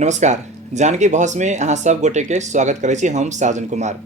नमस्कार। जानकी बहस में अहाँ सब गोटे के स्वागत करे छी। हम साजन कुमार।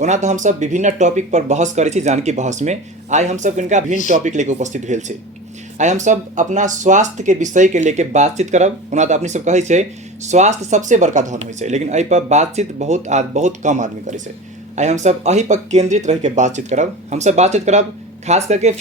ओना तो हम सब विभिन्न टॉपिक पर बहस करे छी जानकी बहस में। आई हम सब इनका भिन्न टॉपिक लेके उपस्थित भेल छी। आई हम सब अपना स्वास्थ्य के विषय के लेके बातचीत करब। ओना तो अपनी सब कहे छे स्वास्थ्य सबसे बड़का धन होय छे, लेकिन एहि पर बातचीत बहुत कम आदमी करे छे। आई हम सब एही पर केंद्रित रह के बातचीत करब। हम सब बातचीत करब खास करके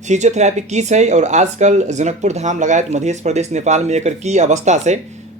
फिजियोथेरेपी की छै और आजकल जनकपुर धाम लगायत मध्य प्रदेश नेपाल में एकर की अवस्था छै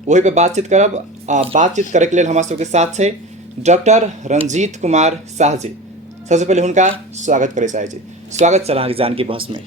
वही पे बातचीत करब। बातचीत करे के लेल हमरा सबके साथ छै डॉक्टर रंजीत कुमार शाह जी। सबसे पहले उनका स्वागत करे चाहे छी। स्वागत चल अहाँ जानकी बहस में।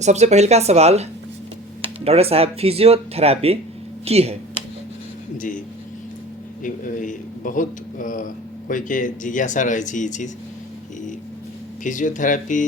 सबसे पहल का सवाल डॉक्टर साहब, फिजियोथेरेपी की है? जी, बहुत कोई के जिज्ञासा रहे छी ये चीज़ कि फिजियोथेरेपी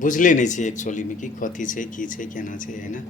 बुझले नहीं छे एक्चुअली में कि कथी छे, की छे, केना छे, है ना।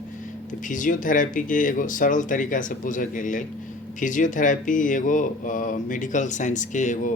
तो फिजियोथेरेपी के एगो सरल तरीका से बुझे के लेल फिजियोथेरेपी एगो मेडिकल साइंस के एगो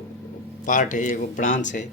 पार्ट है, एगो ब्रांच है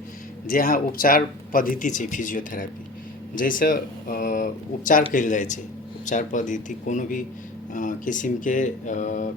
जहाँ उपचार पद्धति छे। फिजियोथेरेपी जैसे उपचार कल जाए छे, उपचार पद्धति कोनो भी किस्म के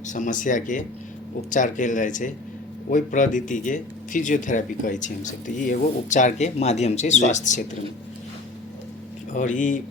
समस्या के उपचार कल जाए छे, वही पद्धति के फिजियोथेरेपी कहे छे हम सब। तो ये एगो उपचार के माध्यम से स्वास्थ्य क्षेत्र में। और ये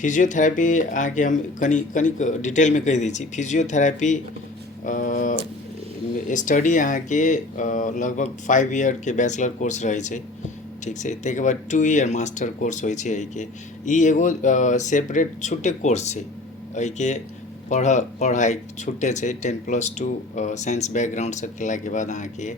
फिजियोथेरेपी आगे हम कनिक डिटेल में कह दी छी। फिजियोथेरेपी स्टडी यहाँ के लगभग 5 ईयर के बैचलर कोर्स रहे छे, ठीक है। तक बाद 2 ईयर मास्टर कोर्स हो के ई एगो सेपरेट छुट्टे कोर्स है। एहि के पढ़ाई छुट्टे छे। 10+2 साइंस बैकग्राउंड से केला के बाद अहाँ के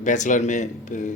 बैचलर में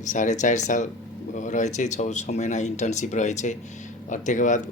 4.5 साल रहे छे, 6 महीना इंटर्नशिप रहे छे और तक बाद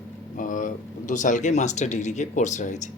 2 साल के मास्टर डिग्री के कोर्स रहे छे।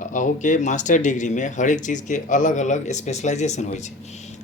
अहू के मास्टर डिग्री में हर एक चीज़ के अलग अलग स्पेशलाइजेशन हो छे।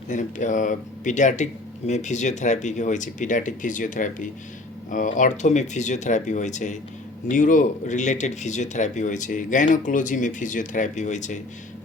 जेना पीडियाट्रिक में फिजियोथेरेपी के हो छे, पीडियाट्रिक फिजियोथेरेपी, ऑर्थो में फिजियोथेरेपी हो छे, न्यूरो रिलेटेड फिजियोथेरेपी हो छे, गायनोकोलॉजी में फिजियोथेरेपी हो छे,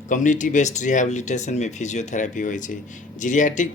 कम्युनिटी बेस्ड रिहेबिलिटेशन में फिजियोथेरेपी हो छे, जीरियाट्रिक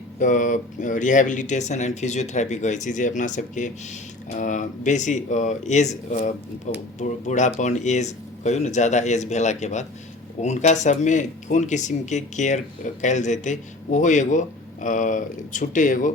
रिहेबिलिटेशन एंड फिजियोथेरेपी कहे छे जे अपना सबके बेसी एज बूढ़ापन एज कहियो न ज़्यादा एज भेला के बाद उनका सब में कौन किस्म के केयर कल जेते वो एगो छुट्टे एगो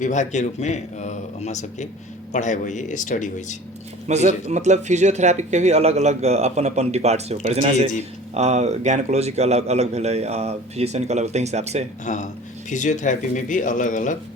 विभाग के रूप में हमरा सबके पढ़ाई होइए, स्टडी होई छे। मतलब फिजियोथेरेपी के भी अलग अलग अपन डिपार्ट से होकर जेना से गायनोकोलॉजी के अलग अलग भेलै, फिजिशियन के अलग, ते हिसाब से। हाँ, फिजियोथेरेपी में भी अलग अलग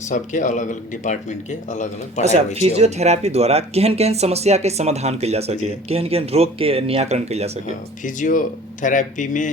सबके अलग अलग डिपार्टमेंट के अलग अलग पढ़ाई होई छे। फिजियोथेरेपी द्वारा केहन केहन समस्या के समाधान कइल जा सके, केहन केहन रोग के निराकरण कइल जा सके? फिजियोथेरेपी में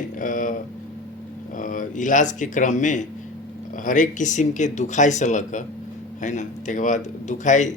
इलाज के क्रम में हर एक किस्म के दुखाई से लग है ना, तक बाद दुखाई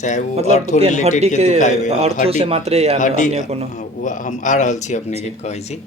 चाहे वो मतलब ऑर्थो रिलेटेड के दुखाई हो, ऑर्थो से मात्र या अन्य कोनो हम आ रहल छी अपने के कहै छी।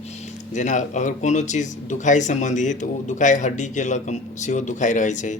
जेना अगर कोनो चीज़ दुखाई संबंधी है तो वो दुखाई हड्डी के लग सेहो दुखाई रहे छे।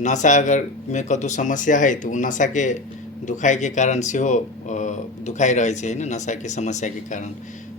नशा अगर में कतौ समस्या है तो नशा के दुखाई के कारण सेहो दुखाई रहे छे ना, नशा के समस्या के कारण।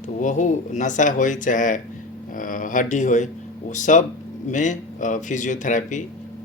तो वहू नशा हो चाहे हड्डी हो, वो सब में फिजियोथेरेपी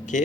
के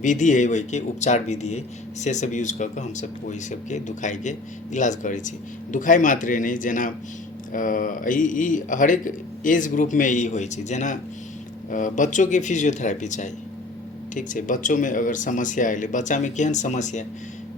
विधि है, वही के उपचार विधि है से सब यूज करके हम सब वही सब के दुखाई के इलाज करे छी। दुखाई मात्रे नहीं, जेना ई हर एक एज ग्रुप में ई होई छे। जेना बच्चों के फिजियोथेरेपी चाहिए, ठीक है। बच्चों में अगर समस्या आए, बच्चा में केहन समस्या,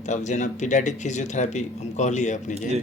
तब जेना पीडियाट्रिक फिजियोथेरेपी हम कहलिए अपने के।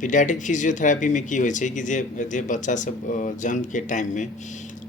पीडियाट्रिक फिजियोथेरेपी में की होय छे कि जे बच्चा सब जन्म के टाइम में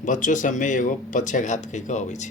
बच्चों सब में एगो पक्षाघात कह के आवे छे।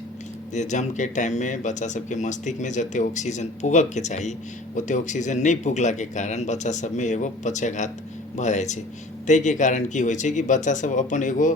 जे जन्म के टाइम में बच्चा सब के मस्तिष्क में जते ऑक्सीजन पुगक के चाहिए ओते ऑक्सीजन नहीं पुगला के कारण बच्चा सब में एगो पक्षाघात भ जाए छे। ते के कारण की होय छे कि बच्चा सब अपन एगो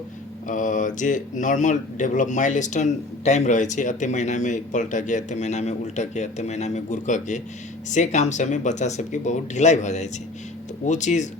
जे नॉर्मल डेवलप माइलस्टोन टाइम रहे छे, अते महीना में पलट के, अते महीना में उल्ट के, अते महीना में गुरक के, से काम सब में बच्चा सब के बहुत ढिलाई भ जाए छे। तो वो चीज़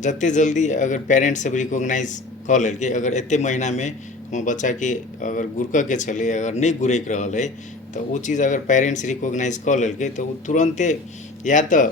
जते जल्दी अगर पेरेंट्स सब रिकॉग्नाइज कर लेल के, अगर एते महीना में हम बच्चा के अगर गुरक के चले, अगर नहीं गुरक रहल है तो वो चीज़ अगर पेरेंट्स रिकॉग्नाइज कर लेल के तो तुरंते या तो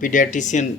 पीडियाट्रिशियन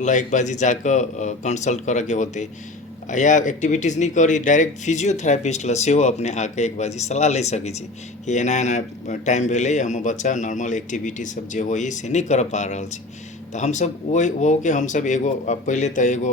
ला एक बाजी जाकर कंसल्ट करे के होते, या एक्टिविटीज़ नहीं करी डायरेक्ट फिजियोथेरेपिस्ट ला सेहो अपने आके एक बाजी सलाह ले सकै छी कि एना एना टाइम भेले हम बच्चा नॉर्मल एक्टिविटी सब जे होई से नहीं कर पा रहल छी। तो हम सब वो के हम सब एगो पहले तो एगो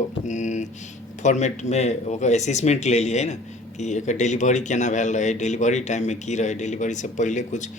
फॉर्मेट में ओकर असेसमेंट ले लिए ना कि एक डिलीवरी केना भेल रहे, डिलीवरी टाइम में की रहे, डिलीवरी से पहले कुछ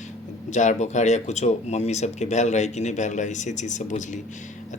जाड़ बोखार या कुछो मम्मी सबके भेल रहे कि नहीं भेल रहे, से चीज़ सब बुझली।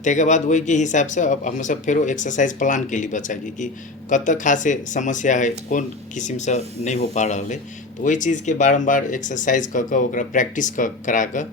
तेकर बाद वही के हिसाब से अब हम सब फेरो एक्सरसाइज प्लान के लिए बच्चा कि कत खासे समस्या है, कौन किस्म से नहीं हो पा रहा है, तो वही चीज़ के बारम्बार एक्सरसाइज कऽ ओकरा प्रैक्टिस करा के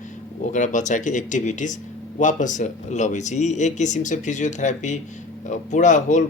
ओकरा बच्चा के एक्टिविटीज वापस लबै छी। ई एक किस्म से फिजियोथेरेपी पूरा होल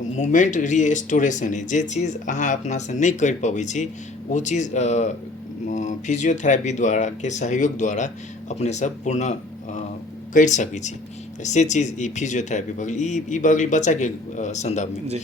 मूवमेंट रिस्टोरेशन है। जे चीज़ अहाँ अपना से नहीं कर पबै छी वो चीज़ फिजियोथेरेपी द्वारा के सहयोग द्वारा अपने सब पूर्ण कर सकै छी। से चीज़ ई फिजियोथेरेपी भऽ गेल। ई भऽ गेल बच्चा के संदर्भ में जी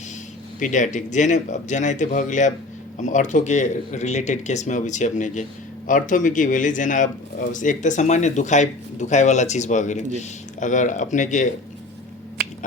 पीडियाट्रिक जेनाहिते भऽ गेलै। आब हम ऑर्थो के रिलेटेड केस में अबै छी अपने के। ऑर्थो में की भेलै जेना अब एक तो सामान्य दुखाई वाला चीज़ भऽ गेलै। जी अगर अपने के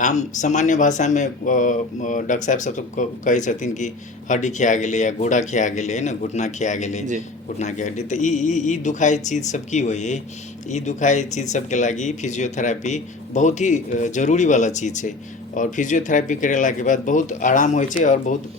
आम सामान्य भाषा में डॉक्टर साहब सब कहै छथिन कि हड्डी खिया गेलै या घोड़ा खिया गेलै है ना, घुटना खिया गेलै, जी घुटना के हड्डी। तो ई दुखाई चीज़ सब की होई है, ई दुखाई चीज़ सब के लागी फिजियोथेरेपी बहुत ही जरूरी वाला चीज़ है। और फिजियोथेरेपी करेला के बाद बहुत आराम होइ छै और बहुत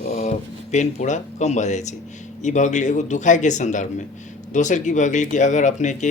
पेन पूरा कम भऽ जाइ छै। ई भऽ गेलै एगो दुखाई के संदर्भ में। दोसर की भऽ गेल कि अगर अपने के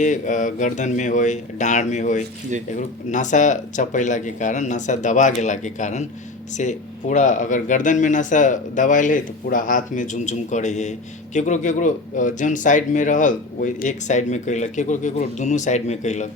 गर्दन में होय, डाँड़ में होय, जी एगो नशा चपैला के कारण, नशा दबा गेला के कारण से पूरा अगर गर्दन में नशा दबाइल है तो पूरा हाथ में झुमझुम करे है। केकरो केकरो जन साइड में रहल वही एक साइड में कैलक, केकरो केकरो दुनू साइड में कैलक।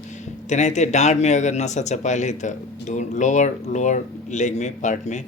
तेनाहिते डाँड़ में अगर नशा चपाइल है तो लोअर लेग में पार्ट में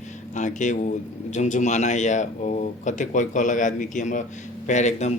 के वो झुमझुमाना या वो कते कोई कहलक आदमी कि हमरा पैर एकदम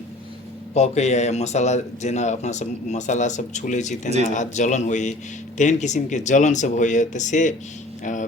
पकै या मसाला जेना अपना सब मसाला सब छूले छी जी, तेना जी। हाथ जलन होइए, तेहन किस्म के जलन सब होइए। तो से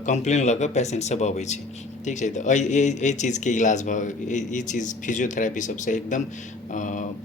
कंप्लेन लऽ कऽ पेशेंट सब अबै छै। ठीक छै। तो एहि चीज़ के इलाज ई चीज़ फिजियोथेरेपी सबसे एकदम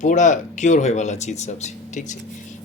पूरा क्योर होय वाला चीज़ सब छै। ठीक छै।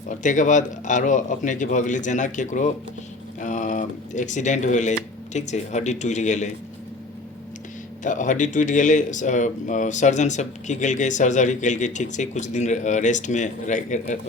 और तेकर बाद आरो अपने के भऽ गेलै जेना केकरो एक्सीडेंट भेलै, ठीक छै, हड्डी टूटि गेलै। तो हड्डी टूटि गेलै, सर्जन सब की केलकै, सर्जरी केलकै, ठीक छै, कुछ दिन रेस्ट में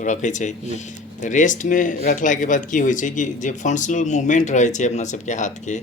रखै छै। जी तो रेस्ट में रखला के बाद की होइ छै कि जे फंक्शनल मूवमेंट रहे छै अपना सबके हाथ के,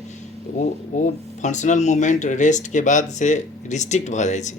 वो फंक्शनल मूवमेंट रेस्ट के बाद से रिस्ट्रिक्ट भऽ जाइ छै।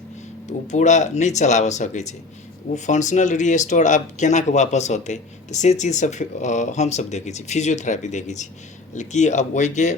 तो वो पूरा नहीं चलाबऽ सकै छै। वो फंक्शनल रिस्टोर आब केना के वापस होतै, तो से चीज़ सब हम सब देखै छी, फिजियोथेरेपी देखै छी कि अब ओहि के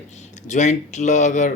जॉइंट ल अगर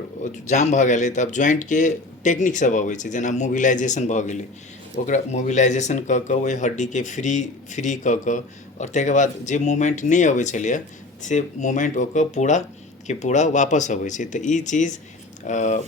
जाम भऽ गेलै तो अब जॉइंट के टेक्निक सब अबै छै। जेना मोबिलाइजेशन भऽ गेलै, ओकरा मोबिलाइजेशन कऽ कऽ ओहि हड्डी के फ्री कऽ कऽ और तेकर बाद जे मूवमेंट नहीं अबै छलैए से मूवमेंट ओकर पूरा के पूरा वापस अबै छै। तो ई चीज़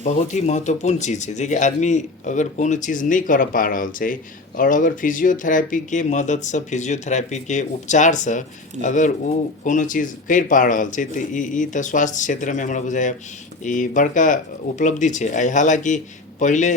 बहुत ही महत्वपूर्ण चीज़ छै, जे कि आदमी अगर कोनो चीज़ नहीं कर पा रहल छै और अगर फिजियोथेरेपी के मदद से, फिजियोथेरेपी के उपचार से अगर वो कोनो चीज़ कर पा रहल छै तो ई तो स्वास्थ्य क्षेत्र में हमरा बुझाइए ई बड़का उपलब्धि छै। हालांकि पहले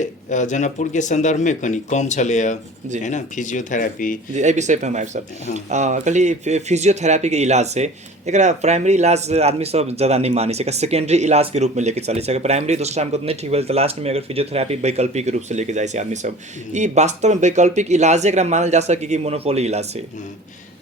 जनकपुर के संदर्भ में कनी कम छलैए, जी। है ना, फिजियोथेरेपी। जी एहि विषय पर हम आबि सर हाँ। कहली फिजियोथेरेपी के इलाज से एकरा प्राइमरी इलाज आदमी सब ज़्यादा नहीं मानै छै, सेकेंडरी इलाज के रूप में लेके चलै छै। अगर प्राइमरी दोसर टाइम को नहीं ठीक भेल तो लास्ट में अगर फिजियोथेरेपी वैकल्पिक रूप से लेके जाइ छै आदमी सब। ई वास्तव में वैकल्पिक इलाज एकरा मानल जा सके कि मोनोपोली इलाज छै।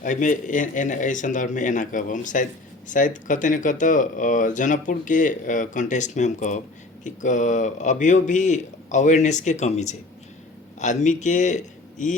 एहिमे एहि संदर्भ में एना कहब हम, शायद कतऽ न कतऽ जनकपुर के कंटेस्ट में हम कहब कि अभियो भी अवेयरनेस के कमी छै। आदमी के ई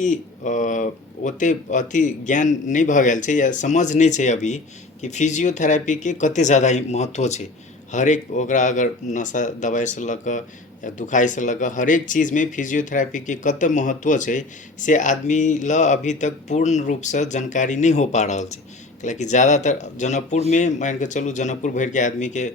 ओते अथी ज्ञान नहीं भऽ गेल छै या समझ नहीं छै अभी कि फिजियोथेरेपी के कते ज़्यादा महत्व छै। हरेक ओकरा अगर नशा दवाई से लऽ कऽ या दुखाई से लऽ कऽ हरेक चीज़ में फिजियोथेरेपी के कते महत्व छै से आदमी ल अभी तक पूर्ण रूप से जानकारी नहीं हो पा रहल छै। कैलाकि ज़्यादातर जनकपुर में मान के चलू जनकपुर भर के आदमी के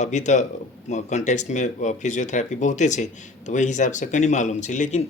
अभी तो कंटेक्स्ट में फिजियोथेरेपी बहुते छै, तो वही हिसाब से कनी मालूम छै। लेकिन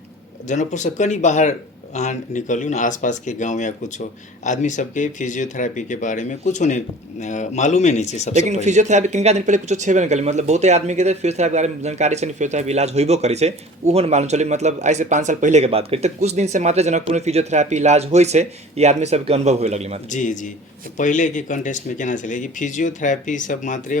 जनकपुर से कनी बाहर अहाँ निकलियो ना, आसपास के गांव या कुछो, आदमी सबके फिजियोथेरेपी के बारे में कुछो नहीं मालूमे नहीं छै। सबसे लेकिन फिजियोथेरेपी किनका दिन पहले कुछ छेबे नहीं करी, मतलब बहुते आदमी के तो फिजियोथेरेपी के बारे में जानकारी छै, फिजियोथेरेपी इलाज होइबो करै छै, उहो नहीं मालूम चली। मतलब आज से 5 साल पहले के बात करी तो कुछ दिन से मात्र जनकपुर में फिजियोथेरेपी इलाज होइ छै, ये आदमी सबके अनुभव होय लगली मात्र। जी जी। तो पहले के कंटेस्ट में केना छलै कि फिजियोथेरेपी सब मात्र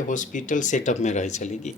हॉस्पिटल सेटअप में रहै छलै कि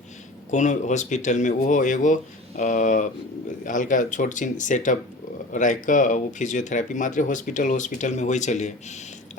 कोनो हॉस्पिटल में ओहो एगो हल्का छोट छिन सेटअप राखि कऽ वो फिजियोथेरेपी मात्र हॉस्पिटल में होइ छलै।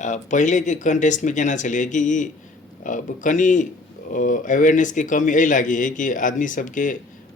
पहिले के कंटेस्ट में केना छलिए कि कनी अवेयरनेस के कमी एहि लागि है कि आदमी सबके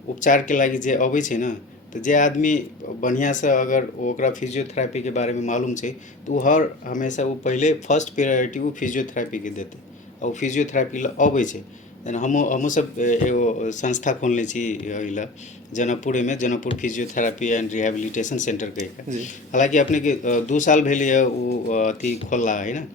उपचार के लागि जे अबै छै न, तो जे आदमी बढ़िया से अगर ओकरा फिजियोथेरेपी के बारे में मालूम छै तो हर हमेशा वो पहले फर्स्ट प्रायोरिटी वो फिजियोथेरेपी के देते और फिजियोथेरेपी ल अबै छै। जेना हमहूँ सब एगो संस्था खोलने छी एहिला जनकपुर में, Janakpur physiotherapy and rehabilitation centre कह के। हालांकि अपने के 2 साल भेलिए वो अथी खोलला है ना,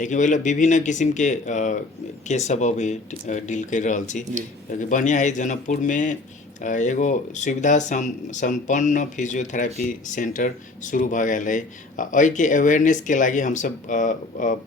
लेकिन ओहिला विभिन्न किस्म के केस सब अभी डील कर रहल छी। बढ़िया है जनकपुर में एगो सुविधा संपन्न फिजियोथेरेपी सेंटर शुरू भ गया है। एहि के अवेयरनेस के लागि हम सब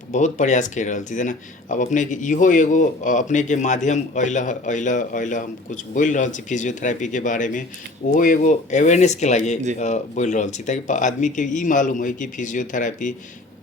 बहुत प्रयास कर रहल छी। जेना अब अपने के इहो एगो अपने के माध्यम अइला हम कुछ बोल रहल छी फिजियोथेरेपी के बारे में, वो एगो अवेयरनेस के लागि बोल रहल छी ताकि आदमी के ई मालूम हो कि फिजियोथेरेपी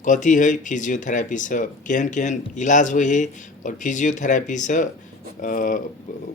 कथी है, फिजियोथेरेपी से केहन केहन इलाज होइ है और फिजियोथेरेपी से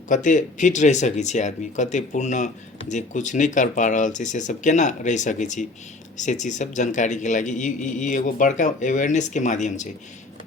कते फिट रह सकै छी आदमी, कते पूर्ण जे कुछ नहीं कर पा रहल छै से सब केना रह सकै छी, से चीज सब जानकारी के लागि ई एगो बड़का अवेयरनेस के माध्यम छै।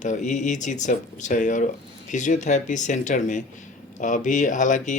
तो ई चीज सब छै। और फिजियोथेरेपी सेंटर में अभी हालांकि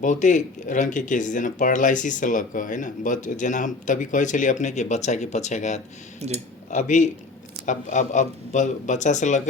बहुते रंग के केस जेना पैरालिसिस से लग है ना, जेना हम तभी कहे छलिए अपने के बच्चा के पक्षाघात जी अभी अब बच्चा से लग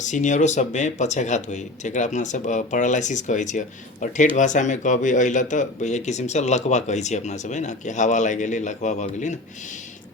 सीनियरो सब में पक्षाघात हुई जरा अपना सब पैरालिसिस कहे छिए और ठेठ भाषा में कहबे अइला तो एक किस्म से लकवा कहे छिए अपना सब है ना, कि हवा लग गए लकवा भ गई ना।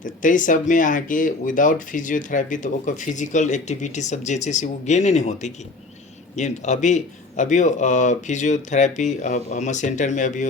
तो तई सब में अहाँ के विदाउट फिजियोथेरेपी तो ओकर फिजिकल एक्टिविटी सब जे छै से वो गेने नहीं होती कि अभी फिजियोथेरेपी हमारे सेंटर में अभी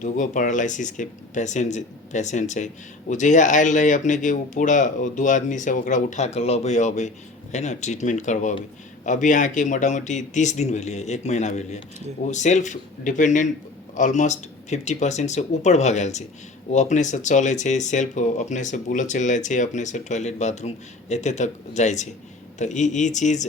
2 पैरालिसिस के पेशेंट है। वो जहिया आयल रहे अपने के वो पूरा 2 आदमी से ओकरा उठा कर लबे अबे है ना, ट्रीटमेंट करवाबे। अभी यहाँ के मोटा मोटी 30 दिन भेलिए, 1 महीना भेलिए। वो सेल्फ डिपेंडेंट ऑलमोस्ट 50% से ऊपर भ गया छै। वो अपने से चले छै, सेल्फ अपने से बुल चल जाए छै, अपने से टॉयलेट बाथरूम एते तक जाए छै। तो ई चीज़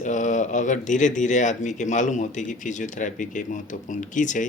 अगर धीरे धीरे आदमी के मालूम होते कि फिजियोथेरेपी के महत्वपूर्ण की छै,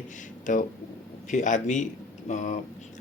तो फिर आदमी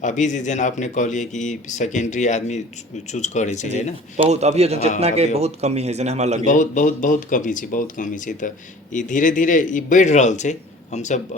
अभी जेना अपने कहलिए कि सेकेंडरी आदमी चूज करे छै है ना, बहुत अभी जितना के बहुत कमी है जेना हमरा लगे बहुत कमी छै, बहुत कमी छै। तो ई धीरे धीरे ई बढ़ रहल छै। हम सब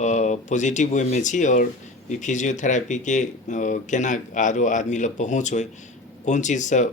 पॉजिटिव वे में छी और ई फिजियोथेरेपी के केना आरो आदमी लग पहुँच होय, कौन चीज से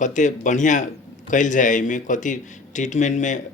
कते बढ़िया कल जाए में, कथी ट्रीटमेंट में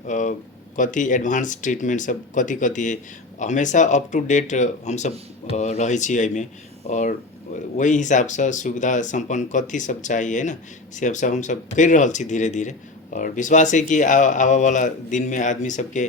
कथी एडवांस ट्रीटमेंट सब कथी है, हमेशा अप टू डेट हम सब रहे छी में। और वही हिसाब से सुविधा संपन्न कथी सब चाहिए है ना, से सब हम सब कर रहल छी धीरे धीरे। और विश्वास है कि आवा वाला दिन में आदमी सबके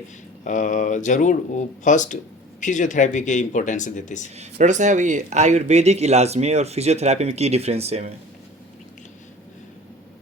जरूर वो फर्स्ट फिजियोथेरेपी के इम्पोर्टेंस देते हैं। डॉक्टर साहब ये आयुर्वेदिक इलाज में और फिजियोथेरेपी में की डिफरेंस है में?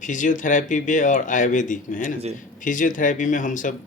फिजियोथेरेपी में और आयुर्वेदिक में है ना, फिजियोथेरेपी में हम सब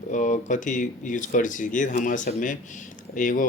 कथी यूज कर छिए, हमारा सब में एगो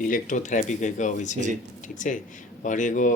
इलेक्ट्रोथेरेपी कह के अबै छै, ठीक छै, और एगो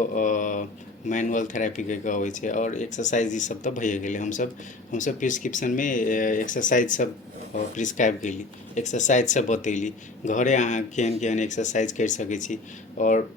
मैनुअल थेरेपी कह के अबै छै, और एक्सरसाइज ई सब तो भइए गेलै। हम सब प्रिस्क्रिप्शन में एक्सरसाइज सब प्रिस्क्राइब कैली, एक्सरसाइज सब बतैली, घरे अहाँ केहन केहन एक्सरसाइज कर सकै छी। और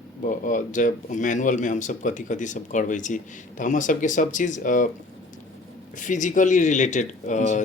जब मैनुअल में हम सब कथी सब करबै छी, तो हम सबके सब चीज़ फिजिकली रिलेटेड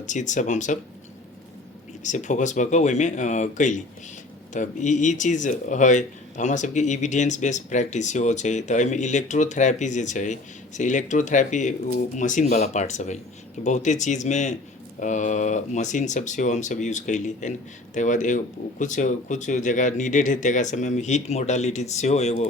चीज़ सब हम सब से फोकस भऽ कऽ ओहिमे कैली। तब ई चीज़ है हमरा सबके एविडेंस बेस्ड प्रैक्टिस सेहो छै। तो एहिमे इलेक्ट्रोथेरेपी जे छै से इलेक्ट्रोथेरेपी वो मशीन वाला पार्ट सब है कि बहुते चीज़ में मशीन सब सेहो हम सब यूज कैली है ना। तकर बाद एगो कुछ जगह नीडेड है तक समय में हीट मोडालिटी सेहो एगो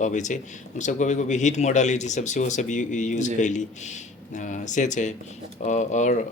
अबै छै, हम सब कभी कभी हीट मोडालिटी सब सेहो सब यूज कैली से छै। और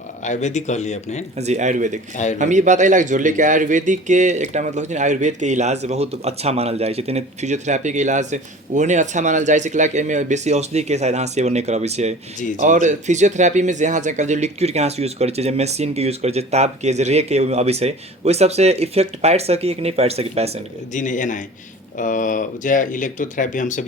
आयुर्वेदिक कहलिए अपने जी आयुर्वेदिक हम ये बात अइला जोड़ले कि आयुर्वेदिक के एक मतलब छै आयुर्वेद के इलाज बहुत अच्छा मानल जाए छै, तेने फिजियोथेरेपी के इलाज वो नहीं अच्छा मानल जाए छै कि एमे बेसी औषधि के शायद अहाँ सेवन नहीं करबै छियै। और फिजियोथेरेपी में जहाँ जहाँ जो लिक्विड के अहाँ यूज करै छियै, मशीन के यूज करै छियै, ताप के जे रे के अबै छै, ओहि सबसे इफेक्ट पाबि सकी कि नहीं पाबि सकी पेशेंट के? जी नहीं, एना है जे इलेक्ट्रोथेरेपी हम सब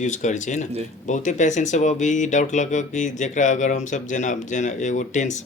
यूज करै छियै ना, बहुते पेशेंट सब अभी डाउट लग कि जरा अगर हम सब जेना एगो टेंस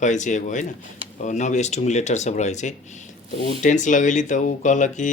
कहे छै एगो है ना नर्व स्टिमुलेटर सब रहे छै, तो वो टेंस लगेली तो वो कहलक कि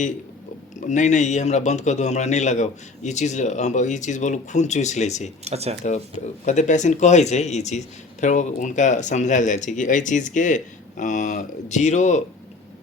नहीं नहीं ये हमरा बंद कर दो, हमरा नहीं लगाओ, ई चीज बोलू खून चूसि लै छै। अच्छा तो कते पेशेंट कहै छै ई चीज, फिर उनका समझायल जाइ छै कि एहि चीजके जीरो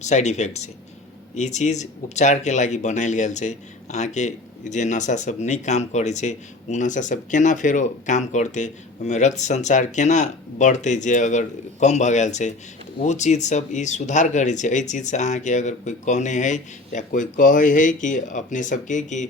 साइड इफेक्ट छै, ई चीज उपचारके लागि बनायल गेल छै। अहाँके जे नशा सब नहीं काम करे छै, उ नशा सब केना फेरो काम करते, ओहिमे रक्त संचार केना बढ़ते, जे अगर कम भऽ गेल छै वो चीज सब ई सुधार करे छै। एहि चीज से अहाँके अगर कोई कहने है या कोई कहे है कि अपने सबके कि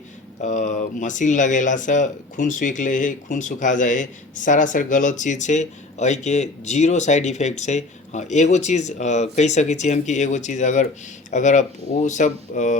मशीन लगेला से खून सुखि ले है, खून सुखा जाए है, सरासर गलत चीज छै। एहिके जीरो साइड इफेक्ट छै। हाँ एगो चीज कहि सकै छी हम कि एगो चीज अगर अगर वो सब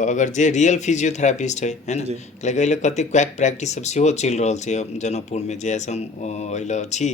अगर जे रियल फिजियोथेरापिस्ट है ना, लाइक एहिले कते क्वैक प्रैक्टिस सब सेहो चलि रहल छै जनकपुरमे, जैसे हम एहिले छी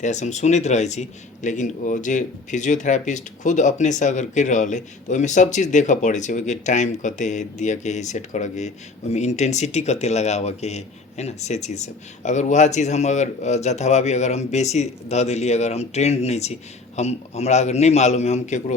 तैसे हम सुनैत रहै छी। लेकिन ओ जे फिजियोथेरापिस्ट खुद अपने से अगर करि रहल है तो ओहिमे सब चीज देखऽ पड़ै छै। ओहिके टाइम कते है दिए के है, सेट करऽ के है, ओहिमे इंटेंसिटी कते लगाबऽ के है ना, से चीज सब अगर वह चीज हम अगर जथाभावी अगर हम बेसी धऽ देलिए, अगर हम ट्रेंड नहीं छी, हमरा अगर नहीं मालूम है, हम केकरो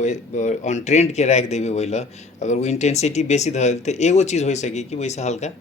अनट्रेंड के राखि देबै ओहि लए, अगर वो इंटेंसिटी बेसी धऽ देल तऽ एगो चीज हो सके कि वैसे हल्का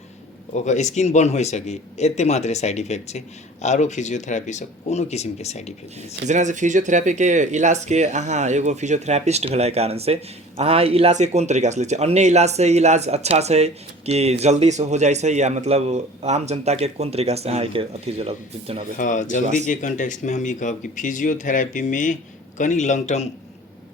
ओकर स्किन बर्न हो सके, एते मात्रे साइड इफेक्ट छै। आरो फिजियोथेरापी से कोनो किस्म के साइड इफेक्ट नहीं छै। जेना जे फिजियोथेरापी के इलाज के अहाँ एगो फिजियोथेरापिस्ट भेलाके कारण से अहाँ इलाज के कोन तरीका से लै छियै? अन्य इलाज से इलाज अच्छा छै कि जल्दी से हो जाइ छै, या मतलब आम जनता के कोन तरीका से अहाँ के अथी जनब? हाँ जल्दी के कंटेक्स्ट में हम ई कहब कि फिजियोथेरापी में कनी लॉन्ग टर्म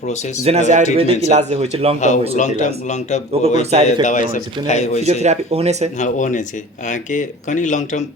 प्रोसेस, जेना जे आयुर्वेदिक इलाज जे होइ छै लॉन्ग टर्म होइ छै, लॉन्ग टर्म ओकर कोनो साइड इफेक्ट दवाई नहि होइ सब छै, खाइ होइ छै। फिजियोथेरापी ओहने छै। हाँ ओहने छै, अहाँके कनी लॉन्ग टर्म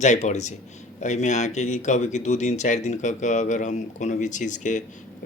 जाय पड़ै छै। एहिमे अहाँके ई कहबै कि 2 दिन 4 दिन कऽ के अगर हम कोनो भी चीजके,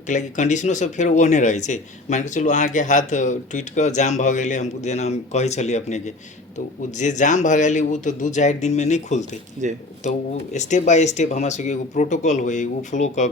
कैलाकि कंडीशनो सब फेर ओहने रहै छै। मान के चलू अहाँके हाथ टूटि कऽ जाम भऽ गेलै, हम जेना हम कहै छलियै अपनेके, तो ओ जे जाम भऽ गेलै वो तो 2-4 दिन में नहीं खुलते जी। तो वो स्टेप बाय स्टेप हमरा सबके एगो प्रोटोकॉल होइ, वो फ्लो कऽ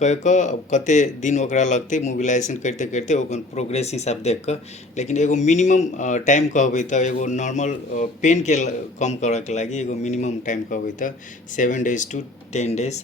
के कते दिन ओकरा लगते मोबिलाइजेशन करते करते ओकर प्रोग्रेस हिसाब देख कऽ। लेकिन एगो मिनिमम टाइम कहबै तऽ एगो नॉर्मल पेन के कम करऽ के लागि एगो मिनिमम टाइम कहबै तऽ 7 days to 10 days,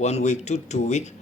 1 week to 2 week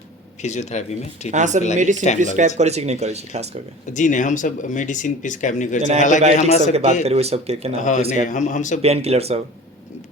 physiotherapy में अहाँ सब मेडिसिन प्रिस्क्राइब करै छी कि नहीं करै छी खास करके? जी नहीं, हम सब मेडिसिन प्रिस्क्राइब नहीं करै छी। हालांकि हमरा सब के बात करी ओइ सब के केना? हाँ नहीं, हम सब पेन किलर सब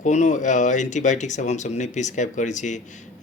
कोनो एंटीबायोटिक सब हम सब नहीं प्रिस्क्राइब करै छी,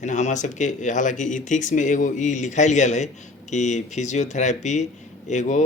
है ना। हमरा सबके हालांकि इथिक्स में एगो ई लिखायल गेल है कि फिजियोथेरापी एगो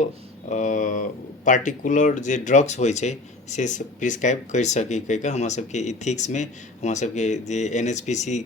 पार्टिकुलर जे ड्रग्स होइ छै से प्रिस्क्राइब कर सकी कह के हमरा सबके इथिक्स में, हमरा सबके जे NHPC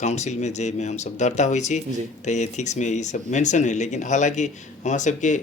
काउंसिल में जे में हम सब दर्ता होइ छी, तो एथिक्स में ये सब मेंशन है। लेकिन हालांकि हमरा सबके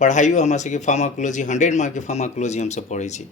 पढ़ाइयो हमरा सबके फार्माकोलॉजी 100 मार्क के फार्माकोलॉजी हम सब पढ़ै छी।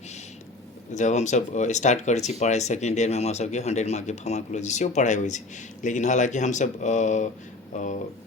जब हम सब स्टार्ट करै छी पढ़ाई सेकेंड ईयर में हमरा सबके 100 मार्क के फार्माकोलॉजी से पढ़ाई होइ छै। लेकिन हालांकि हम सब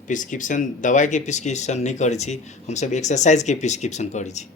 प्रिस्क्रिप्शन दवाई के प्रिस्क्रिप्शन नहीं करै छी, हम सब एक्सरसाइज के प्रिस्क्रिप्शन करै छी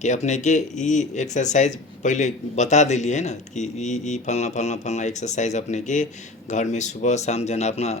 कि अपने के ई एक्सरसाइज पहले बता देलिए है ना कि ई फलना फलना फलना एक्सरसाइज अपने के घर में सुबह शाम जना अपना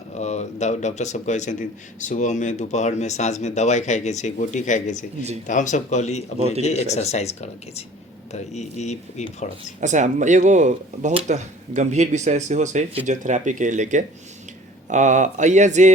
डॉक्टर सब कहै छथिन सुबह में दोपहर में साँझ में दवाई खाए के छै, गोटी खाए के छै, तो हम सब कहली अपने के एक्सरसाइज करऽ के छै। तो ई फर्क छै। अच्छा एगो बहुत गंभीर विषय सेहो छै फिजियोथेरापी के लेके। अइया जे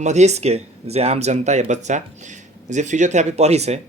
मधेश के जे आम जनता या बच्चा जे फिजियोथेरापी पढ़ी छै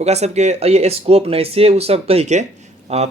ओकरा सबके अइया स्कोप नहीं से उ सब कहि के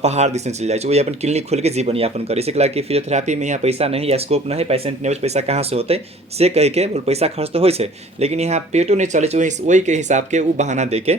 पहाड़ दिस चलि जाइ छै, वही अपन क्लिनिक खोल के जीवन यापन करे छै कि फिजियोथेरापी में यहाँ पैसा नहीं या स्कोप नहीं, पेशेंट नहीं, पैसा कहाँ से होते से कह के पैसा खर्च तो होइ छै लेकिन यहाँ पेटो नहीं चले छै, वही के हिसाब के उ बहाना दे के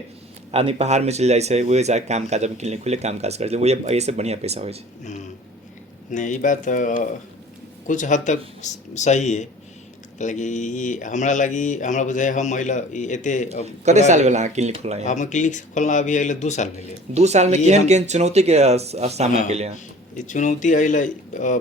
आदमी पहाड़ में चल जाइ छै, वही जाके काम काज अपन क्लिनिक खोले काम काज करे छै, वही ऐसे बढ़िया पैसा होइ छै। नहीं ये बात कुछ हद तक सही है, लगी हमरा लगी हमरा बुझाय हम अइला एते कते साल भेल अहाँ क्लिनिक खोला? हम क्लिनिक खोलना अभी अइला 2 साल भेले। 2 साल में केहन केहन चुनौती के सामना केलिए? ई चुनौती अइला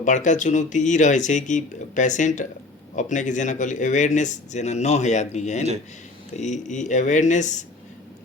बड़का चुनौती ई रहे छै कि पेशेंट अपने के जेना कहली अवेयरनेस जेना न है आदमी के, है ना, तो ई अवेयरनेस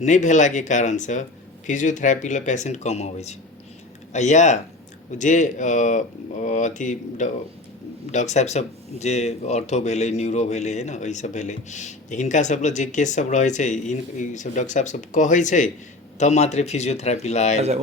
नहीं भेला के कारण से फिजियोथेरापी ला पेशेंट कम आवे छै। या जे अथी डॉक्टर साहब सब जे ऑर्थो भेले, न्यूरो भेले, है ना, ई सब भेले, हिनका सब जे केस सब रहे छै ई सब डॉक्टर साहब सब कहै छै तब मात्र फिजियोथेरापी ला आयल। अच्छा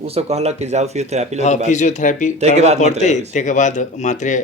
उ सब कहलक कि जाओ फिजियोथेरापी ला, हाँ फिजियोथेरापी के बाद पड़ते के बाद मात्र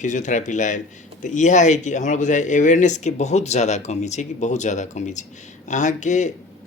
फिजियोथेरापी ला आयल। तो यह है कि हमरा बुझाय अवेयरनेस के बहुत ज़्यादा कमी छै, कि बहुत ज़्यादा कमी छै। अहाँ के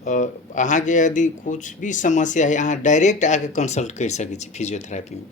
अहाँ के यदि कुछ भी समस्या है अहाँ डायरेक्ट आके कंसल्ट कर सकै छी फिजियोथेरेपी में,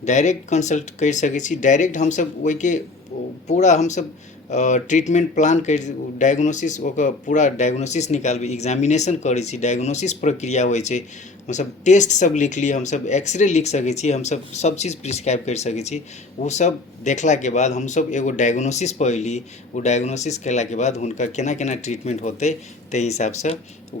डायरेक्ट कंसल्ट कर सकै छी, डायरेक्ट हम सब ओइ के पूरा हम सब ट्रीटमेंट प्लान कर डायग्नोसिस ओकर पूरा डायग्नोसिस निकालबै, एग्जामिनेशन करै छी, डायग्नोसिस प्रक्रिया होइ छै, हम सब टेस्ट सब लिख ली, हम सब एक्सरे लिख सकै छी, हम सब चीज़ प्रिस्क्राइब कर सकै छी। वो सब देखला के बाद हम सब एगो डायग्नोसिस पइली, वो डायग्नोसिस केला के बाद हुनका केना केना ट्रीटमेंट होते ते हिसाब से उ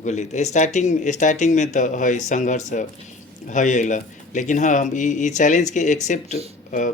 गेली। तो स्टार्टिंग में तो है संघर्ष है अइला, लेकिन हाँ हम ई चैलेंज के एक्सेप्ट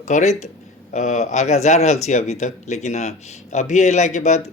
करैत आगा जा रहल छी अभी तक। लेकिन हाँ अभी अइला के बाद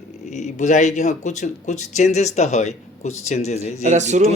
बुझाई कि हाँ कुछ चेंजेस तो है, कुछ चेंजेस है। अच्छा, शुरू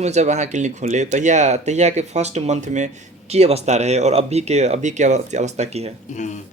में जब अहाँ क्लिनिक खोले तहिया के फर्स्ट मंथ में की अवस्था रहे और अभी के अवस्था की है? हाँ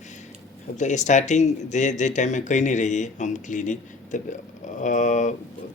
तो स्टार्टिंग जे टाइम में कहीं नहीं रही हम क्लिनिक, तब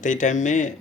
ते टाइम में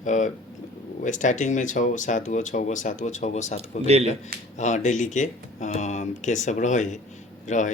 स्टार्टिंग में 6 गो डेली? हाँ डेली के केस सब रहे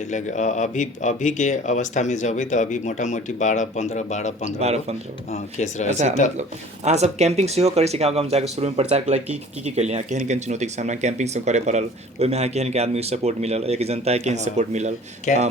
लगे। अभी के अवस्था में जब तो अभी मोटा मोटी 12-15 केस रहे। अच्छा, मतलब अहाँ सब कैंपिंग सेहो करै छी गाँव जाके? शुरू में प्रचार के की केलियै अहाँ? केहन चुनौती के सामना कैंपिंग से करे पड़ल? ओहि में अहाँ केहन के आदमी सपोर्ट मिलल? एक जनता के केहन सपोर्ट मिलल?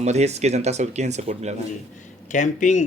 मधेश के जनता सब केहन सपोर्ट मिलल? जी, कैंपिंग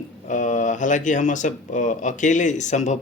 हालांकि हम सब अकेले संभव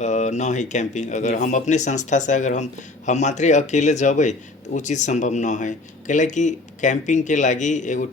न है कैंपिंग। अगर हम अपने संस्था से अगर हम मात्रे अकेले जबै तो वो चीज़ संभव न है, कैलाकि कैंपिंग के लागी एगो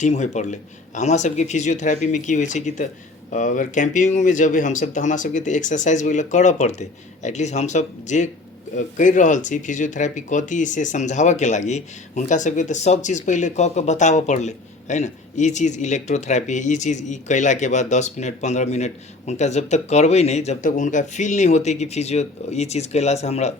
टीम हो पड़ले। हमारा सबके फिजियोथेरेपी में की होइ छै कि त अगर कैंपिंग में जबै हम सब तो हमारा सबके तो एक्सरसाइज वगैरह करऽ पड़ते। एटलीस्ट हम सब जे कर रहल छी फिजियोथेरेपी कथी से समझावे के लागी हुनका सबके तो सब चीज़ पहले क के बतावे पड़ले है ना। ये चीज़ इलेक्ट्रोथेरेपी है, ये चीज़ कैला के बाद 10 मिनट 15 मिनट उनका जब तक करबै नहीं, जब तक उनका फील नहीं होते कि फिजियो ये चीज़ कैला से हमरा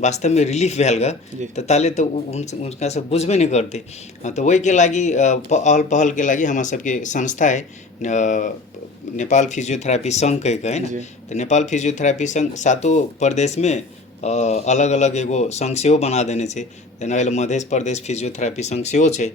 वास्तव में रिलीफ भेल गा, तो ताले तो उनका सब बुझबे नहीं करते। तो वही के लागी पहल के लागी हमारा सबके संस्था है नेपाल फिजियोथेरेपी संघ कह के है ना। तो नेपाल फिजियोथेरेपी संघ 7 प्रदेश में अलग अलग एगो संघ सेहो बना देने छै। जेना मध्य प्रदेश फिजियोथेरेपी संघ सेहो छै।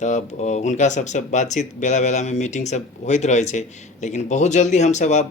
तब हुनका सबसे बातचीत बेला बेला में मीटिंग सब होइत रहे छै। लेकिन बहुत जल्दी हम सब अब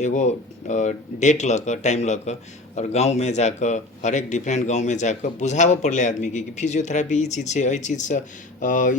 एगो डेट ल के टाइम ल के और गाँव में जाकर हर एक डिफरेंट गाँव में जाकर बुझावे पड़ले आदमी के कि फिजियोथेरेपी ई चीज़ है, ई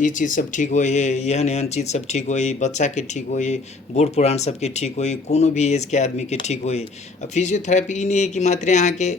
चीज़ सब ठीक होई है, एहन चीज़ सब ठीक होई, बच्चा के ठीक होई, बूढ़ पुरान सबके ठीक होई, कोनो भी एज के आदमी के ठीक होई। अब फिजियोथेरेपी ई नहीं है कि मात्र अहाँ के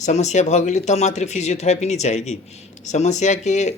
समस्या भ गेलै तब मात्र फिजियोथेरेपी नहीं चाहेगी। समस्या के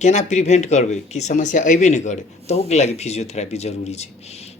केना प्रिवेंट करबै कि समस्या अबे नहीं करे, तहू के लागी फिजियोथेरेपी जरूरी छै।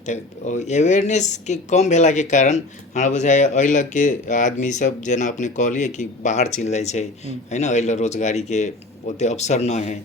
तो अवेयरनेस के कम भेला के कारण हमरा बुझाय अइल के आदमी सब जेना अपने कहलिए कि बाहर चल जाए छै है ना, अइल रोजगारी के ओते अवसर न है।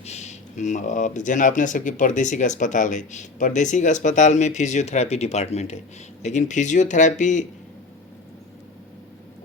जेना अपने सबके प्रादेशिक अस्पताल है, प्रादेशिक अस्पताल में फिजियोथेरेपी डिपार्टमेंट है, लेकिन फिजियोथेरेपी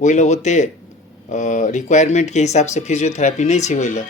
ओइल ओते रिक्वायरमेंट के हिसाब से फिजियोथेरेपी नहीं छै ओइल।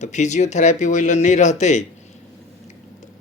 तो फिजियोथेरेपी ओइल नहीं रहते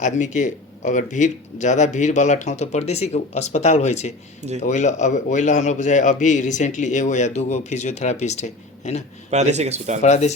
आदमी के अगर ज़्यादा भीड़ वाला ठाव तो प्रादेशिक अस्पताल होइ छै। तो ओइल हमरा बुझाय अभी रिसेंटली एगो या दूगो फिजियोथेरेपिस्ट है ना प्रादेशिक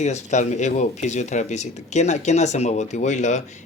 अस्पताल में एगो फिजियोथेरेपिस्ट। तो केना संभव होती? ओइल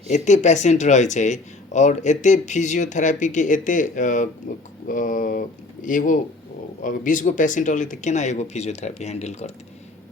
एते पेशेंट रहे छै और एते फिजियोथेरेपी के एते एगो 20 गो पेशेंट होले तो केना एगो फिजियोथेरेपी हैंडल करते?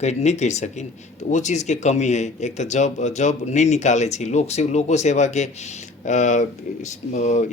नहीं कर सकी। तो वो चीज़ के कमी है। एक तो जब नहीं निकाले छी लोको सेवा के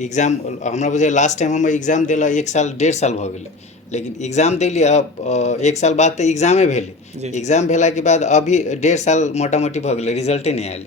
एग्जाम हमरा बुझे लास्ट टाइम हम एग्जाम देला 1 साल 1.5 साल भ गेलै, लेकिन एग्जाम दिली अब 1 साल बाद तो एग्जामे भेले। एग्जाम भेला के बाद अभी 1.5 साल मोटा मोटी भ गेलै, रिजल्टे नहीं आयल।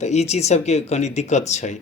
तो ये चीज़ सबके कनी दिक्कत छै।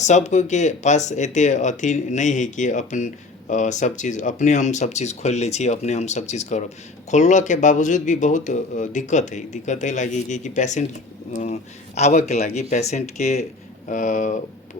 सब कोई के पास एते अथी नहीं है कि अपन सब चीज़ अपने हम सब चीज़ खोल ले छी, अपने हम सब चीज़ करब। खोलला के बावजूद भी बहुत दिक्कत है लगी कि पेशेंट आवे के लगी, पेशेंट के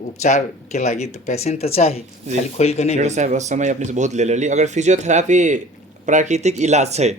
उपचार के लगी तो पेशेंट तो चाहिए, खाली खोल के नहीं। साहब समय अपने से बहुत ले लेली। अगर फिजियोथेरेपी प्राकृतिक इलाज है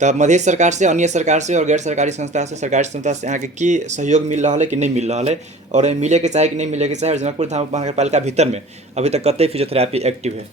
तब मध्य सरकार से, अन्य सरकार से और गैर सरकारी संस्था से, सरकारी संस्था से यहाँ के की सहयोग मिल रहा है कि नहीं मिल रहा है, और मिले के चाहे कि नहीं मिले के चाहे, और जनकपुर धाम महानगरपालिका भीतर में अभी तक कते फिजियोथेरेपी एक्टिव है?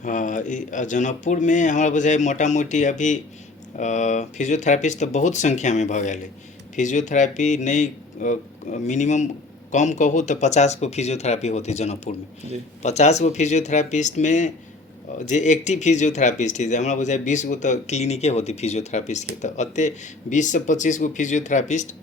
हाँ, जनकपुर में हमारा बुझाय मोटा मोटी अभी फिजियोथेरेपिस्ट तो बहुत संख्या में भ गए। फिजियोथेरेपी नहीं मिनिमम कम कहूँ तो 50 गो फिजियोथेरेपी होती जनकपुर में। 50 गो फिजियोथेरेपिस्ट में जे एक्टिव फिजियोथेरापिस्ट जे हमरा बुझाइ 20 गो तो क्लिनिके होती फिजियोथेरापिस्ट के, तो अते 20 से 25 गो फिजियोथेरापिस्ट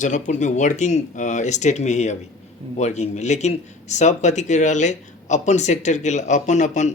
जनकपुर में वर्किंग स्टेट में ही अभी वर्किंग में, लेकिन सब कथी कर रहे अपन सेक्टर के अपन अपन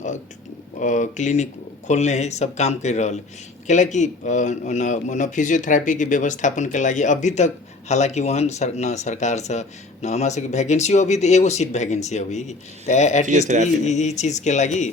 क्लिनिक खोलने है, सब काम कर रहे कैलाकि न फिजियोथेरापी के व्यवस्थापन के लगी अभी तक हालांकि वहाँ न सरकार से न हमारा सबके वैकेंसी अभी तो एगो सीट वैकेंसी अभी, तो एटलीस्ट ई चीज़ के लगी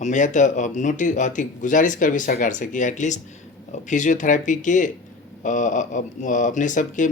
हम या तो नोटिस अति गुजारिश करबी सरकार से कि एटलीस्ट फिजियोथेरापी के अपने सबके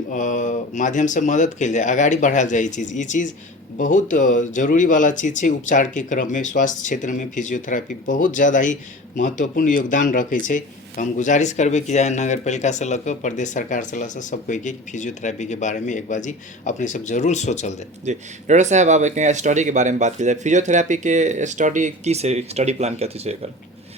माध्यम से मदद कल जाए, आगाड़ी बढ़ायल जाए। ये चीज़ बहुत जरूरी वाला चीज़ है। उपचार के क्रम में स्वास्थ्य क्षेत्र में फिजियोथेरापी बहुत ज़्यादा ही महत्वपूर्ण योगदान रखे छै। तो हम गुजारिश करबे कि जाए नगर पालिका से लग प्रदेश सरकार से लग सब कोई के फिजियोथेरापी के बारे में एक बाजी अपने सब जरूर सोचल जाए। जी डॉक्टर साहब, अब एक स्टडी के बारे में बात की जाए, फिजियोथेरापी के स्टडी की से स्टडी प्लान कथी छै एकर?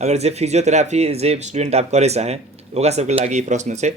अगर जे फिजियोथेरापी जे स्टूडेंट आप करे चाहे ओकरा सबके लागि प्रश्न छै,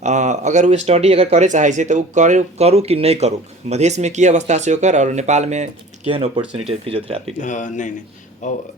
अगर वो स्टडी अगर करे चाहे छै तो करू कि नहीं करू? मधेश में की अवस्था छै ओकर और नेपाल में केहन अपॉर्चुनिटी है फिजियोथेरापी के? नहीं और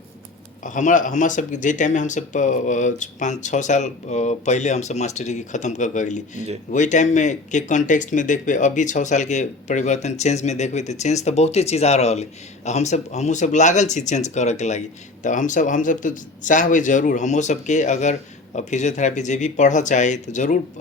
हमारा सब जे टाइम में हम सब 5-6 साल पहले हम सब मास्टर डिग्री खत्म कर गई, वही टाइम में के कॉन्टेक्स्ट में देखबे अभी 6 साल के परिवर्तन चेंज में देखबे तो चेंज तो बहुते चीज़ आ रहा है। हमू सब लागल छी चेंज करे के लगी, तो हम सब तो चाहबे जरूर हमो सबके अगर फिजियोथेरापी जे भी पढ़ चाहे तो जरूर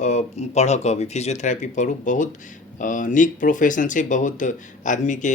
पढ़ कभी फिजियोथेरापी पढ़ू। बहुत निक प्रोफेशन है, बहुत आदमी के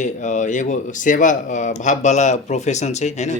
एगो सेवा भाव वाला प्रोफेशन है ना।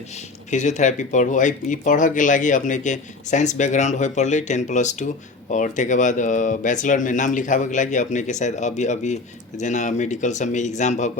फिजियोथेरापी पढ़ू, ई पढ़ के लगी अपने के साइंस बैकग्राउंड हो पड़े 10+2 और ते के बाद बैचलर में नाम लिखावे के लगी अपने के शायद अभी जना मेडिकल सब में एग्जाम भक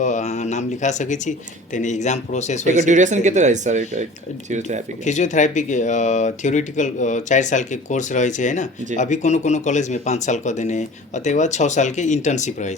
नाम लिखा सके छी, तेने एग्जाम प्रोसेस हो। ड्यूरेशन कितना रहे सर फिजियोथेरापी के? फिजियोथेरापी के थ्योरेटिकल 4 साल के कोर्स रहे है ना। अभी कोनो कॉलेज में 5 साल कर देने, और बाद 6 साल के इंटर्नशिप रहे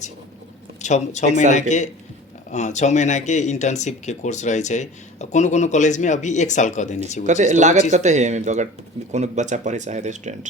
6 महीना के इंटर्नशिप के कोर्स रहे छै। कोनो कॉलेज में अभी 1 साल कर देने छी। कते लागत कते है एमे अगर कोनो बच्चा पढ़े चाहे तो स्टूडेंट?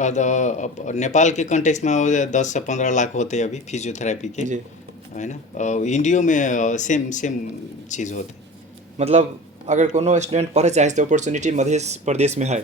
नेपाल के कॉन्टेक्स्ट में 10 से 15 लाख होते अभी फिजियोथेरापी के, है ना। इंडिया में सेम चीज़ होते। मतलब अगर कोनो स्टूडेंट पढ़े चाहे तो अपॉर्चुनिटी मध्य प्रदेश में है,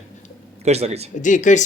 कर सके जी कर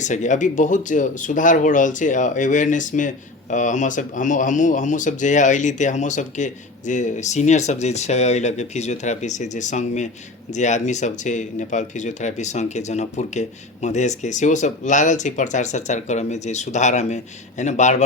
सके। अभी बहुत सुधार हो रहा है अवेयरनेस में। हमू सब जहिया अली ते हमो सबके जे सीनियर सब जे अल फिजियोथेरापी से जे संघ में जे आदमी सब छे नेपाल फिजियोथेरापी संघ के जनकपुर के मधेश के सेहो सब लागल छे प्रचार सरचार करे में जे सुधारा में, है ना। बार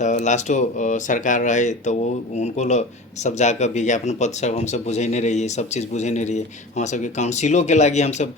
लास्टो सरकार रहे तो वो उनको सब जाकर विज्ञापन पत्र सब हम सब बुझेने रहिए, सब चीज़ बुझेने रहिए। हमारा सबके काउंसिलों के लगी हम सब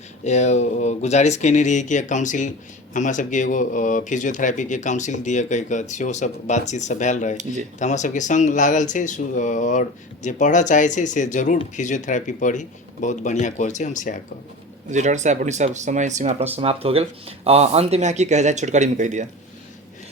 गुजारिश कैने रहिए कि काउंसिल हमारा सबके एगो फिजियोथेरापी के काउंसिल दिए कह सेहो सब बातचीत सब भेल रहे। तो हमारा सबके संग लागल छे और जे पढ़ा चाहे छे से जरूर फिजियोथेरापी पढ़ी, बहुत बढ़िया कोर्स है। हम सैह कहब। जी डॉक्टर साहब, अपनी सब समय सीमा अपना समाप्त हो गए। अंत में की कह जाए छोटकरी में कह दिया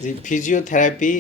जी। फिजियोथेरापी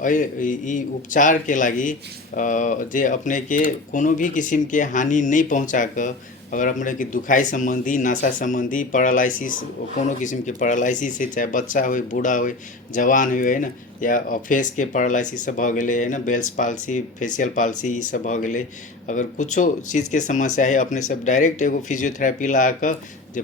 ई उपचार के लगी जे अपने के कोनो भी किस्म के हानि नहीं पहुँचा कर, अगर अपने के दुखाई संबंधी, नशा संबंधी, पैरालिसिस, कोनो किस्म के पैरालिसिस है, चाहे बच्चा हो, बूढ़ा हो, जवान हो, है ना, या फेस के पैरालिसिस सब भ गए, है ना, बेल्स पाल्सी, फेशियल पाल्सी ई सब भ गए। अगर कुछो चीज़ के समस्या है अपने सब डायरेक्ट एगो फिजियोथेरापी ला कर जे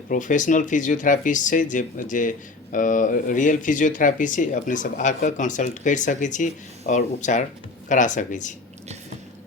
प्रोफेशनल फिजियोथेरापिस्ट है जे रियल फिजियोथेरापी से अपने सब आकर कंसल्ट कर सके छी और उपचार करा सके छी।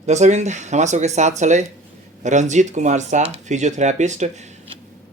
दर्शकवृंद, हमारा सबके साथ चले रंजीत कुमार शाह फिजियोथेरापिस्ट।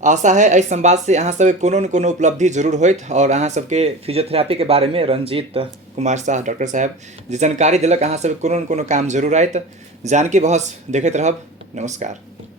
आशा है एहि संवाद से अहाँ सब कोनो न कोनो उपलब्धि जरूर होइत और अहाँ सबके फिजियोथेरापी के बारे में रंजीत कुमार शाह डॉक्टर साहब जे जानकारी दिलक अहाँ सब कोनो न कोनो काम जरूर आयत। जानकी बहस देखते रहब। नमस्कार।